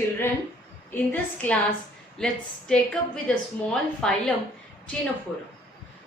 children, in this class, let's take up with a small phylum, Ctenophora.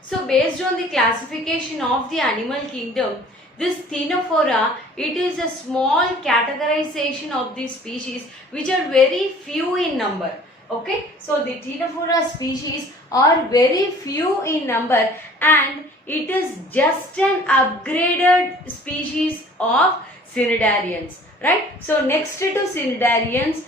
So based on the classification of the animal kingdom, this Ctenophora, it is a small categorization of the species which are very few in number. Okay, so the Ctenophora species are very few in number and it is just an upgraded species of cnidarians. Right, so next to cnidarians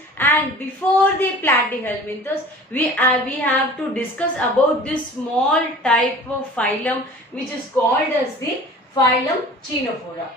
and before the platyhelminthes, we have to discuss about this small type of phylum which is called as the phylum Ctenophora.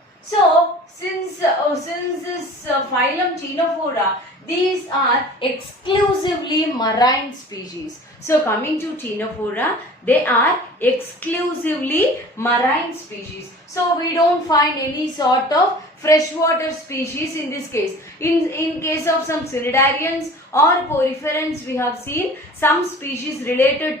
So since this phylum Ctenophora, these are exclusively marine species. So coming to Ctenophora, they are exclusively marine species. So we don't find any sort of freshwater species in this case. In case of some cnidarians or poriferans, we have seen some species related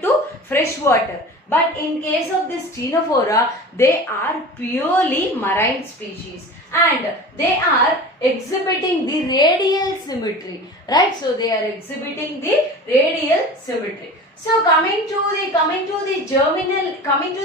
to freshwater. But in case of this Ctenophora, they are purely marine species and they are exhibiting the radial symmetry, right? So they are exhibiting the radial symmetry. So coming to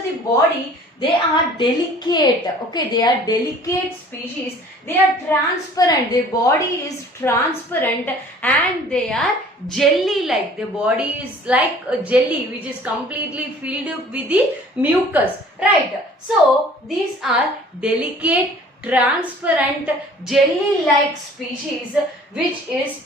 the body, they are delicate. Okay, they are delicate species. They are transparent. Their body is transparent and they are jelly-like. The body is like a jelly which is completely filled with the mucus. Right. So these are delicate, transparent, jelly-like species which is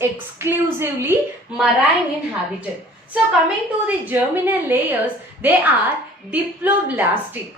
exclusively marine in habitat. So coming to the germinal layers, they are diploblastic.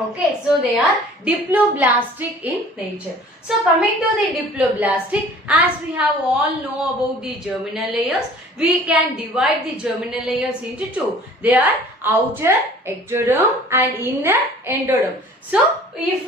Okay, so they are diploblastic in nature. So coming to the diploblastic, as we have all know about the germinal layers, we can divide the germinal layers into two. They are outer ectoderm and inner endoderm. So if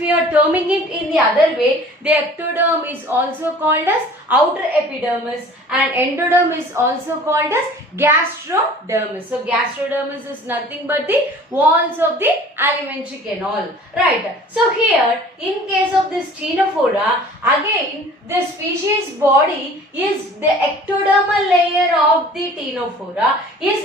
we are terming it in the other way, the ectoderm is also called as outer epidermis and endoderm is also called as gastrodermis. So gastrodermis is nothing but the walls of the alimentary canal. Right. So here in case of this Ctenophora, again the species body is the ectodermal layer of the Ctenophora is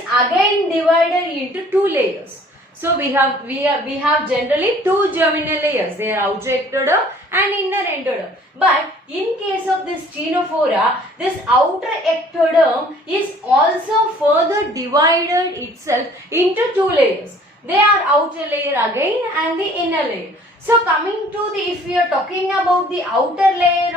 again divided into two layers. So we have generally two germinal layers. They are outer ectoderm and inner endoderm. But in case of this Ctenophora, this outer ectoderm is also further divided itself into two layers. They are outer layer again and the inner layer. So coming to the, if we are talking about the outer layer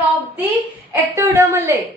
of the ectodermal layer,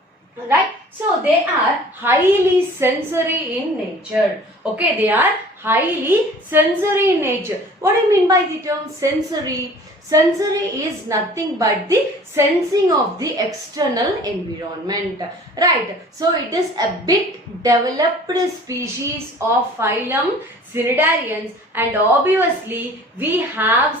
right? So they are highly sensory in nature. Okay, they are highly sensory in nature. What do you mean by the term sensory? Sensory is nothing but the sensing of the external environment. Right. So it is a bit developed species of phylum cnidarians and obviously we have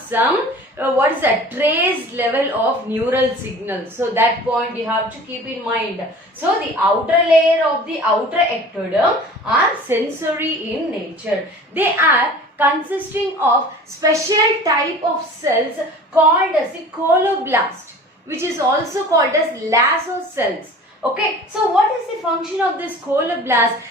some trace level of neural signals. So that point you have to keep in mind. So the outer layer of the outer ectoderm are sensory in nature. They are consisting of special type of cells called as the coloblast, which is also called as lasso cells. Okay, so what is the function of this coloblast?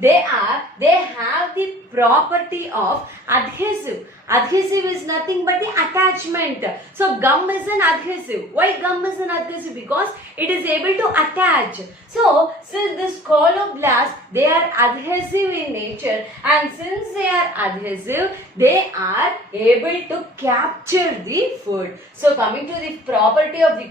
They have the property of adhesive. Adhesive is nothing but the attachment. So gum is an adhesive. Why gum is an adhesive? Because it is able to attach. So since this coloblast, they are adhesive in nature and since they are adhesive, they are able to capture the food. So coming to the property of the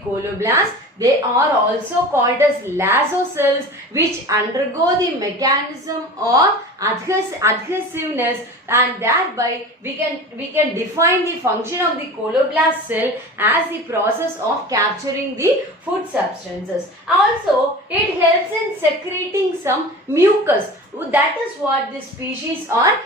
coloblast, they are also called as lasso cells which undergo the mechanism of adhesiveness and thereby we can define the function of the coloblast cell as the process of capturing the food substances. Also, it helps in secreting some mucus. That is what this species are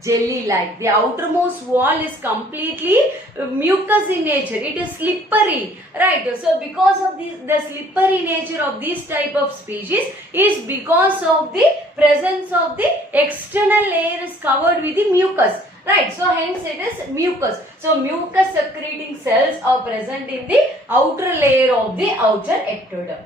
jelly-like. The outermost wall is completely mucus in nature. It is slippery, right? So because of the slippery nature of this type of species is because of the presence of the external layer is covered with the mucus. Right, so hence it is mucus. So mucus secreting cells are present in the outer layer of the outer ectoderm.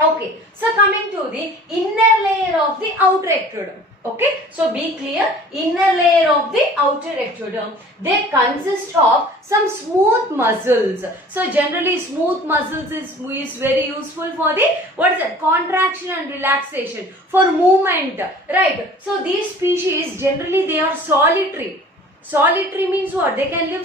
Okay, so coming to the inner layer of the outer ectoderm. Okay, so be clear, inner layer of the outer ectoderm, they consist of some smooth muscles. So generally smooth muscles is very useful for the, what is that, contraction and relaxation, for movement, right? So these species generally they are solitary. Solitary means what? They can live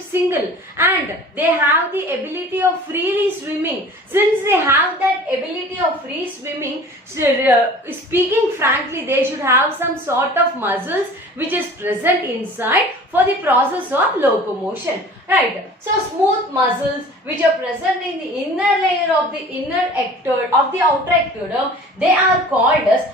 single and they have the ability of freely swimming. Since they have that ability of free swimming, speaking frankly, they should have some sort of muscles which is present inside for the process of locomotion. Right. So smooth muscles which are present in the inner layer of the outer ectoderm, they are called as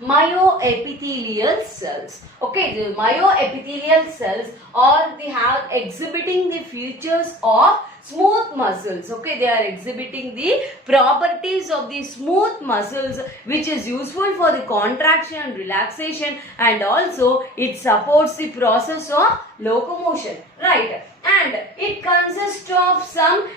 myoepithelial cells. Okay, the myoepithelial cells, or they have exhibiting the features of smooth muscles. Okay, they are exhibiting the properties of the smooth muscles which is useful for the contraction and relaxation, and also it supports the process of locomotion. Right. And it consists of some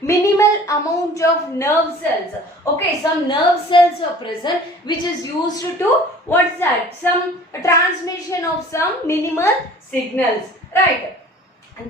minimal amount of nerve cells. Okay, some nerve cells are present which is used to, what's that, some transmission of some minimal signals. Right.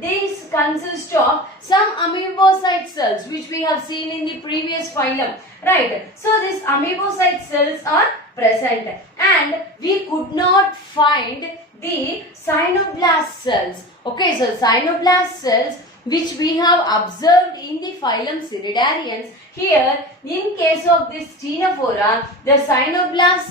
These consist of some amoebocyte cells which we have seen in the previous phylum. Right. So these amoebocyte cells are present and we could not find the cyanoblast cells. Okay, so cyanoblast cells which we have observed in the phylum Cnidarians. Here, in case of this Ctenophora, the cyanoblast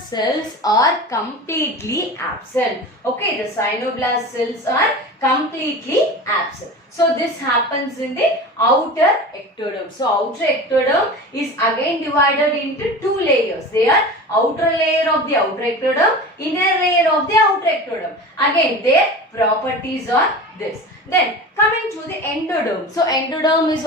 cells are completely absent. Okay, the cyanoblast cells are completely absent. So this happens in the outer ectoderm. So outer ectoderm is again divided into two layers. They are outer layer of the outer ectoderm, inner layer of the outer ectoderm. Again, their properties are this. Then coming to the endoderm. So endoderm is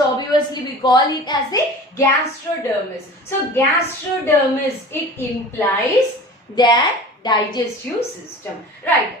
obviously, we call it as the gastrodermis. So gastrodermis, it implies their digestive system. Right.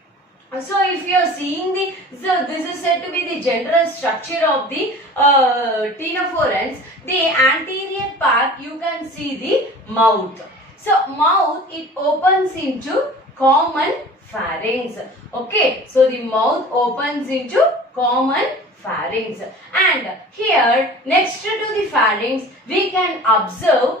So if you are seeing the, so this is said to be the general structure of the ctenophorans. The anterior part, you can see the mouth. So mouth, it opens into common pharynx. Okay, so the mouth opens into common pharynx, and here next to the pharynx we can observe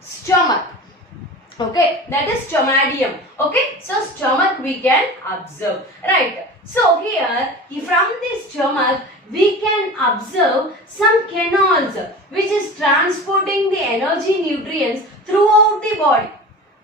stomach. Okay, that is stomatium. Okay, so stomach we can observe. Right. So here from the stomach we can observe some canals which is transporting the energy nutrients throughout the body.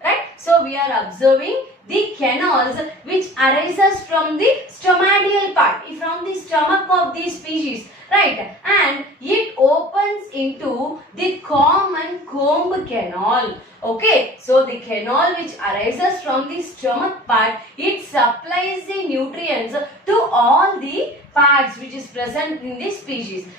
Right. So we are observing the canals which arises from the stomatial part, from the stomach of the species. Right. And it opens into the common comb canal. Okay, so the canal which arises from the stomach part, it supplies the nutrients to all the parts which is present in the species,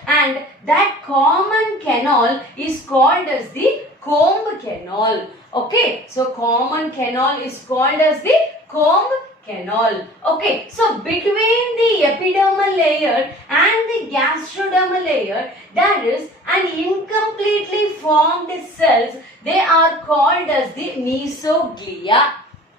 and that common canal is called as the comb canal. Okay, so common canal is called as the comb canal. Okay, so between the epidermal layer and the gastrodermal layer, there is an incompletely formed cells. They are called as the mesoglia.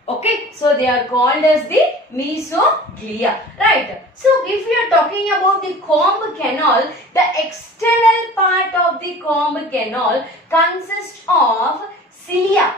Okay, so they are called as the mesoglia. Right. So if we are talking about the comb canal, the external part of the comb canal consists of cilia.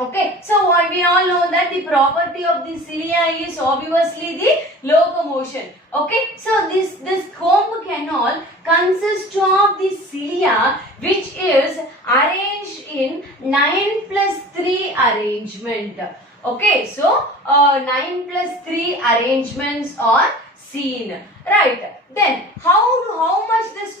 Okay, so we all know that the property of the cilia is obviously the locomotion. Okay, so this comb canal consists of the cilia which is arranged in 9+3 arrangement. Okay, so 9+3 arrangements are seen. Right. Then how much this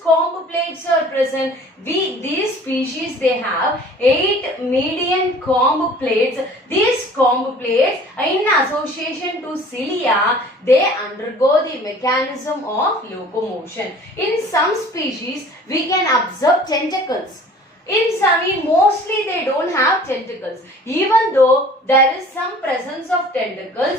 comb plates are present? These species, they have 8 median comb plates. These comb plates, in association to cilia, they undergo the mechanism of locomotion. In some species, we can observe tentacles. In some, mostly they don't have tentacles. Even though there is some presence of tentacles,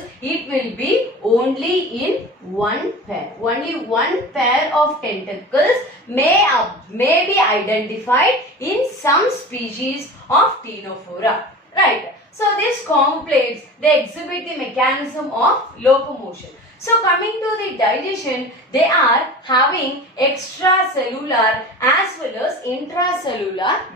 it will be only in one pair. Only one pair of tentacles may be identified in some species of Ctenophora. right? So these complaints, they exhibit the mechanism of locomotion. So coming to the digestion, they are having extracellular as well as intracellular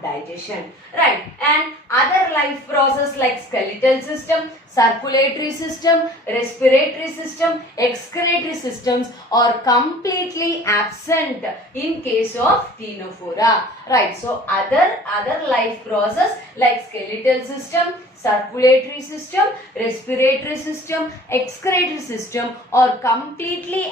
digestion, right? And other life process like skeletal system, circulatory system, respiratory system, excretory systems are completely absent in case of Ctenophora, right? So other life process like skeletal system, circulatory system, respiratory system, excretory system are completely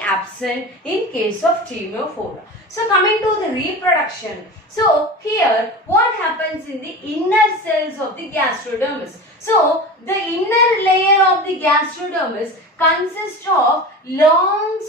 absent in case of Ctenophora. So coming to the reproduction. So here what happens in the inner cells of the gastrodermis? So the inner layer of the gastrodermis consists of long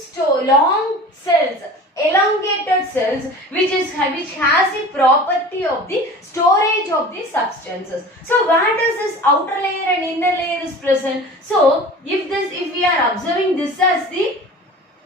cells, elongated cells which has the property of the storage of the substances. So where does this outer layer and inner layer is present? So if we are observing this as the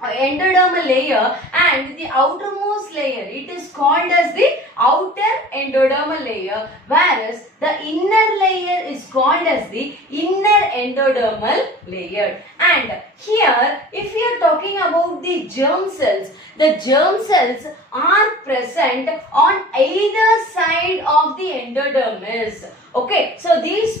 endodermal layer and the outermost layer, it is called as the outer endodermal layer, whereas the inner layer is called as the inner endodermal layer. And here if we are talking about the germ cells, the germ cells are present on either side of the endodermis. Okay, so these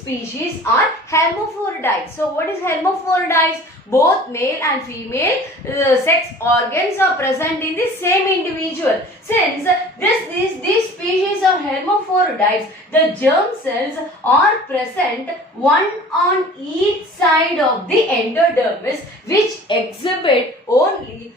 species are hermaphrodites. So what is hermaphrodites? Both male and female sex organs are present in the same individual. Since these species are hermaphrodites, the germ cells are present one on each side of the endodermis, which exhibit only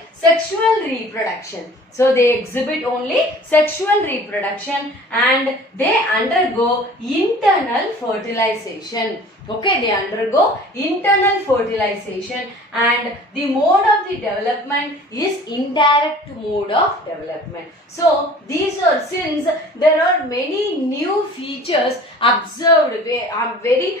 sexual reproduction. So they exhibit only sexual reproduction and they undergo internal fertilization. Okay, they undergo internal fertilization and the mode of the development is indirect mode of development. So these are, since there are many new features observed, very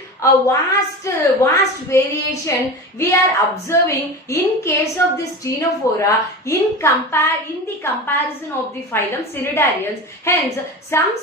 vast variation we are observing in case of this Ctenophora in the comparison of the phylum Cnidarians. Hence some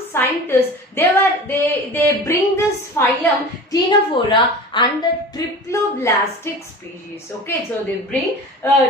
scientists they bring this phylum Ctenophora under triploblastic species. Okay, so they bring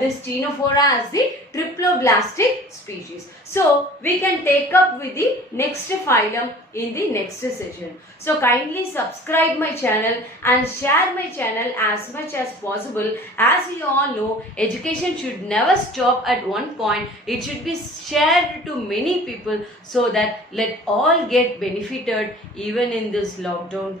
this Ctenophora as the triploblastic species. So we can take up with the next phylum in the next session. So kindly subscribe my channel and share my channel as much as possible. As you all know, education should never stop at one point. It should be shared to many people so that let all get benefited even in this lockdown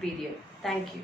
period. Thank you.